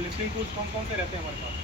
Lifting tools कौन कौन से रहते हैं हमारे पास?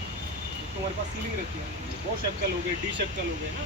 एक तो हमारे पास सीलिंग रहती है, बो शक्ल हो गई, डी शक्ल हो गए ना,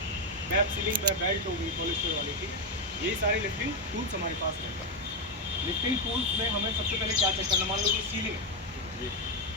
बैक सीलिंग बेल्ट हो गई पॉलिस्टर वाली, ठीक है। यही सारे लिफ्टिंग टूल्स हमारे पास रहते हैं। लिफ्टिंग टूल्स में हमें सबसे पहले क्या चेक करना, मान लो कि सीलिंग है,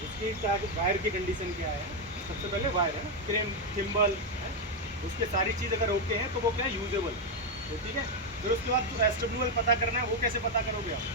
उसकी क्या वायर की कंडीशन क्या है, सबसे पहले वायर है ना, क्रेम थिम्बल है, उसके सारी चीज़ अगर ओके हैं तो वो क्या है, यूजेबल, तो ठीक है। फिर उसके बाद जो एसडब्ल्यूएल पता करना है वो कैसे पता करोगे आप?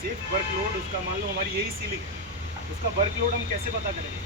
सिर्फ वर्कलोड उसका, मान लो हमारी यही सीलिंग है, उसका वर्कलोड हम कैसे पता करेंगे?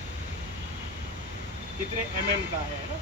कितने एमएम का है ना,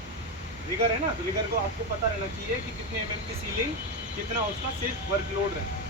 रिगर है ना, तो रिगर को आपको पता रहना चाहिए कि कितने एमएम की सीलिंग, कितना उसका सिर्फ वर्कलोड रहता है।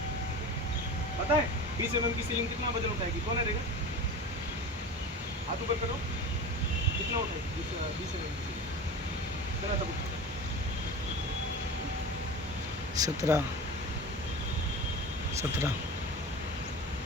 पता है 20 एमएम की सीलिंग कितना वजन उठाएगी? कौन है रिगर? हाथ ऊपर करो, कितना उठाएगी 20 एमएम की सीलिंग? कितना तब 17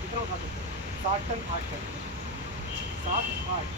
कितना उठा सकते हैं? 60 टन, 8 टन, 7 8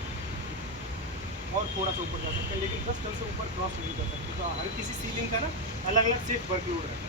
और थोड़ा सा ऊपर जा सकते हैं, लेकिन 10 टन से ऊपर क्रॉस नहीं कर सकते। तो हर किसी सीलिंग का ना अलग अलग सिर्फ वर्कलोड रहता है।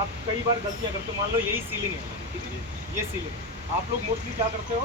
आप कई बार गलतियाँ करते हो, मान लो यही सीलिंग है, ठीक है, ये सीलिंग आप लोग मोस्टली क्या करते हो,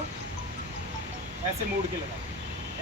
ऐसे मोड़ के लगाते हो,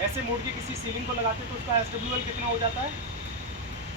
ऐसे मोड़ के किसी सीलिंग को लगाते तो उसका एसडब्ल्यूएल कितना हो जाता है?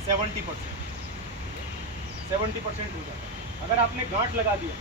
70%, 70% हो जाता है। अगर आपने गांठ लगा दिया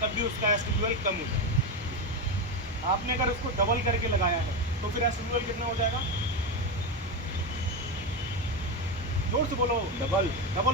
तब भी उसका एसडब्ल्यूएल कम हो जाएगा। आपने अगर उसको डबल करके लगाया है तो फिर एसडब्ल्यूएल कितना हो जाएगा? जोर से बोलो। डबल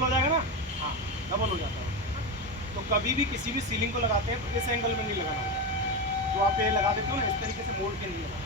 हो जाएगा ना? हाँ, डबल हो जाता है। तो कभी भी किसी भी सीलिंग को लगाते हैं तो इस एंगल में नहीं लगाना होगा, जो आप ये लगा देते हो ना, इस तरीके से मोड़ के नहीं लगाना,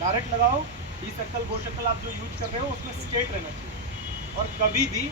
डायरेक्ट लगाओ। डी शक्ल गो शक्ल आप जो यूज कर रहे हो उसमें स्ट्रेट रहना चाहिए, और कभी भी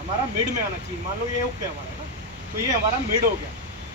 हमारा मिड में आना चाहिए। मान लो ये हुक है हमारा, है ना, तो ये हमारा मिड हो गया,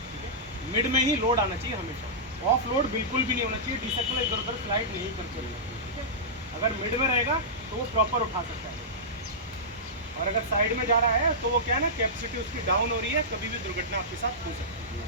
ठीक है। मिड में ही लोड आना चाहिए हमेशा, ऑफ लोड बिल्कुल भी नहीं होना चाहिए। डी शक्ल इधर उधर स्लाइड नहीं कर चाहिए, ठीक है। अगर मिड में रहेगा तो वो प्रॉपर उठा सकता है, और अगर साइड में जा रहा है तो वो क्या है ना, कैपेसिटी उसकी डाउन हो रही है, कभी भी दुर्घटना आपके साथ हो सकती है।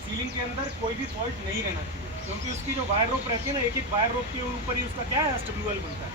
सीलिंग के अंदर कोई भी फॉल्ट नहीं रहना चाहिए, क्योंकि उसकी जो वायर रोप रहती है ना, एक एक वायर रोप के ऊपर ही उसका क्या है, एसडब्ल्यूएल बनता है।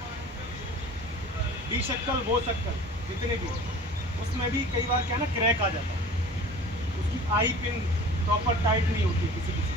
डी शक्ल वो शक्ल जितने भी, उसमें भी कई बार क्या है ना, क्रैक आ जाता है, उसकी आई पिन प्रॉपर टाइट नहीं होती है किसी किसी।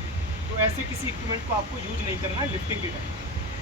तो ऐसे किसी इक्विपमेंट को आपको यूज नहीं करना है लिफ्टिंग के टाइम,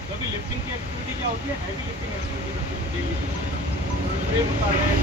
क्योंकि लिफ्टिंग की एक्टिविटी क्या होती है, हैवी लिफ्टिंग एक्टिविटी करते हैं डेली, फ्रेम उतार रहे हैं।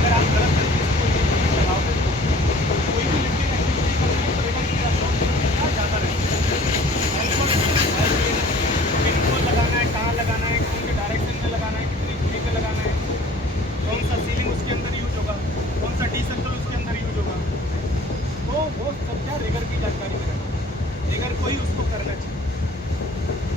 अगर आप गलत तरीके से कोई लिफ्टिंग लगाओगे तो कोई भी लिफ्टिंग एक्टिविटी करोगे तो रिटर्न की क्या ज़्यादा रहती है। पिन को लगाना है, कहाँ लगाना है, कौन से डायरेक्शन में लगाना है, कितनी दूरी पे लगाना है, कौन सा सीलिंग उसके अंदर यूज होगा, कौन सा डी सर्कल उसके अंदर यूज होगा, तो वो सब क्या रिगर की जानकारी में रहना, रिगर को ही उसको करना चाहिए।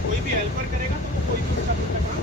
कोई भी हेल्पर करेगा तो वो कोई भी उल्टा पुल्टा काम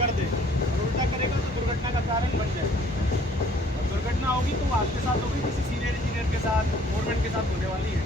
कर देगा, और उल्टा करेगा तो दुर्घटना का कारण बन जाएगा। और दुर्घटना होगी तो वो आपके साथ होगी, किसी सीनियर इंजीनियर के साथ, गवर्नमेंट के साथ होने वाली है,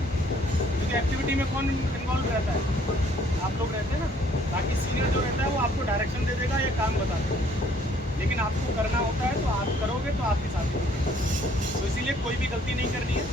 क्योंकि एक्टिविटी में कौन इन्वॉल्व रहता है? आप लोग रहते हैं ना। बाकी सीनियर जो रहता है वो आपको डायरेक्शन दे देगा या काम बता देगा, लेकिन आपको करना होता है तो आप करोगे तो आपके साथ होगा। तो इसीलिए कोई भी गलती नहीं करनी है।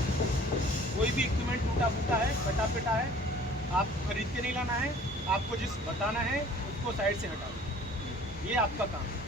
कोई भी इक्विपमेंट टूटा फूटा है, कटा पिटा है, आप खरीद के नहीं लाना है, आपको जिस बताना है उसको साइड से हटा दो, ये आपका काम है।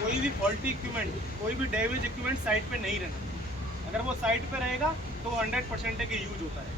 कोई भी फॉल्टी इक्विपमेंट, कोई भी डैमेज इक्विपमेंट साइड पे नहीं रहना। अगर वो साइड पे रहेगा तो 100% के यूज होता है।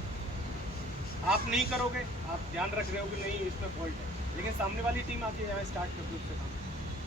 आप नहीं करोगे, आप ध्यान रख रहे हो कि नहीं इसमें फॉल्ट है, लेकिन सामने वाली टीम आके यहाँ स्टार्ट कर दे उससे काम,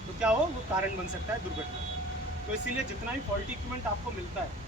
तो क्या हो, वो कारण बन सकता है दुर्घटना का। तो इसीलिए जितना भी फॉल्टी इक्विपमेंट आपको मिलता है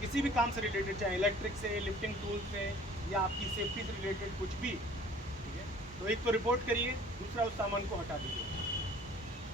किसी भी काम से रिलेटेड, चाहे इलेक्ट्रिक से, लिफ्टिंग टूल से, या आपकी सेफ्टी से रिलेटेड कुछ भी, ठीक है, तो एक तो रिपोर्ट करिए, दूसरा उस सामान को हटा दीजिए।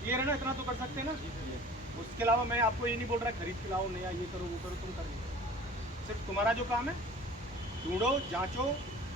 क्लियर है ना? इतना तो कर सकते हैं ना। उसके अलावा मैं आपको ये नहीं बोल रहा खरीद के लाओ नया, ये करो वो करो, तुम कर लो। सिर्फ तुम्हारा जो काम है, ढूंढो, जांचो,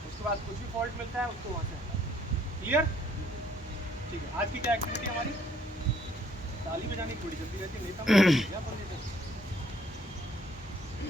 उसके बाद कुछ भी फॉल्ट मिलता है उसको वहाँ से हटाओ। क्लियर? ठीक है। आज की क्या एक्टिविटी हमारी? ताली बजाने की थोड़ी जल्दी रहती है, नेता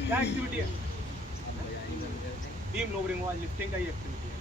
क्या एक्टिविटी है? बीम लोवरिंग, आज लिफ्टिंग का ही एक्टिविटी है।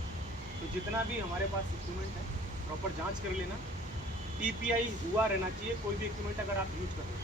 तो जितना भी हमारे पास इक्विपमेंट है प्रॉपर जांच कर लेना, टीपीआई हुआ रहना चाहिए। कोई भी इक्विपमेंट अगर आप यूज कर रहे हो,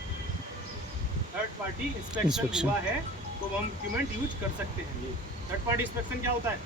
थर्ड पार्टी इंस्पेक्शन हुआ है तो हम इक्विपमेंट यूज कर सकते हैं। थर्ड पार्टी इंस्पेक्शन क्या होता है?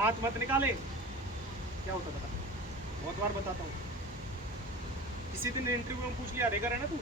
दांत मत निकाले। क्या होता बता, बहुत बार बताता हूँ। किसी दिन इंटरव्यू में पूछ लिया रेगर है ना तू,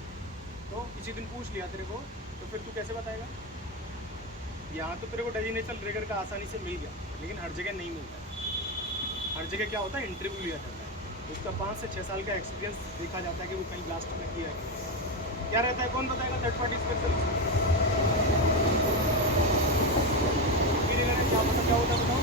तो किसी दिन पूछ लिया तेरे को, तो फिर तू कैसे बताएगा? यहाँ तो तेरे को डेजिग्नेशन रेगर का आसानी से मिल गया, लेकिन हर जगह नहीं मिलता है। हर जगह क्या होता है, इंटरव्यू लिया जाता है, उसका 5 से 6 साल का एक्सपीरियंस देखा जाता है कि वो कहीं लास्ट में किया है। क्या रहता है, कौन बताएगा? Third party inspection. क्या पता क्या होता है, बताओ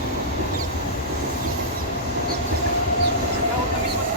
क्या होता नहीं पता।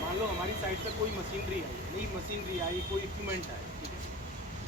मान लो हमारी साइड पर कोई मशीनरी आई, नई मशीनरी आई, कोई इक्विपमेंट आए, ठीक है,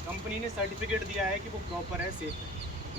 कंपनी ने सर्टिफिकेट दिया है कि वो प्रॉपर है, सेफ है,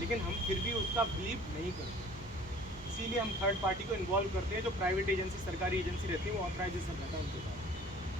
लेकिन हम फिर भी उसका बिलीव नहीं करते। इसीलिए हम थर्ड पार्टी को इन्वॉल्व करते हैं। जो प्राइवेट एजेंसी, सरकारी एजेंसी रहती है, वो ऑथराइजेशन रहता है उनके पास,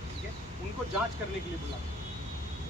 ठीक है, उनको जांच करने के लिए बुलाते हैं।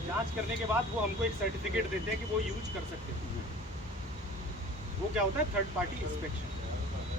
जांच करने के बाद वो हमको एक सर्टिफिकेट देते हैं कि वो यूज कर सकते हैं। वो क्या होता है, थर्ड पार्टी इंस्पेक्शन,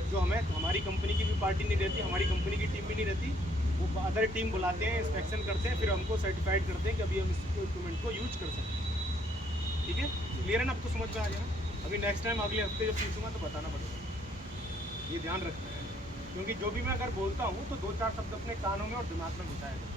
जो हमें, हमारी कंपनी की भी पार्टी नहीं रहती, हमारी कंपनी की टीम भी नहीं रहती, वो अदर टीम बुलाते हैं, इंस्पेक्शन करते हैं, फिर हमको सर्टिफाइड करते हैं कि अभी हम इस इक्विपमेंट को यूज कर सकते हैं। ठीक है, क्लियर है ना? आपको समझ में आ गया ना? अभी नेक्स्ट टाइम अगले हफ्ते जब पूछूंगा तो बताना पड़ेगा, ये ध्यान रखना है, क्योंकि जो भी मैं अगर बोलता हूँ तो 2-4 शब्द अपने कानों में और दिमाग में घुसाएगा।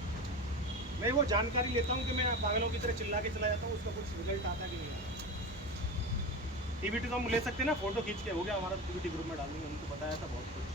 मैं वो जानकारी लेता हूँ कि मैं पागलों की तरह चिल्ला के चला जाता हूँ, उसका कुछ रिजल्ट आता कि नहीं आता। टीवीटी तो हम ले सकते हैं ना, फोटो खींच के हो गया हमारा, टीवीटी ग्रुप में डाल देंगे, हमको बताया था, बहुत कुछ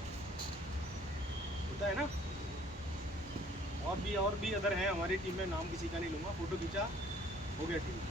होता है ना। और भी अदर हैं हमारी टीम में, नाम किसी का नहीं लूँगा, फोटो खींचा हो गया टीवीटी।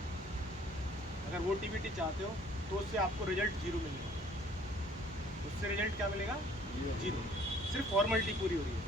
अगर वो टीवीटी चाहते हो तो उससे आपको रिजल्ट 0 मिलेगा। उससे रिजल्ट क्या मिलेगा? 0। सिर्फ फॉर्मेलिटी पूरी हो रही है।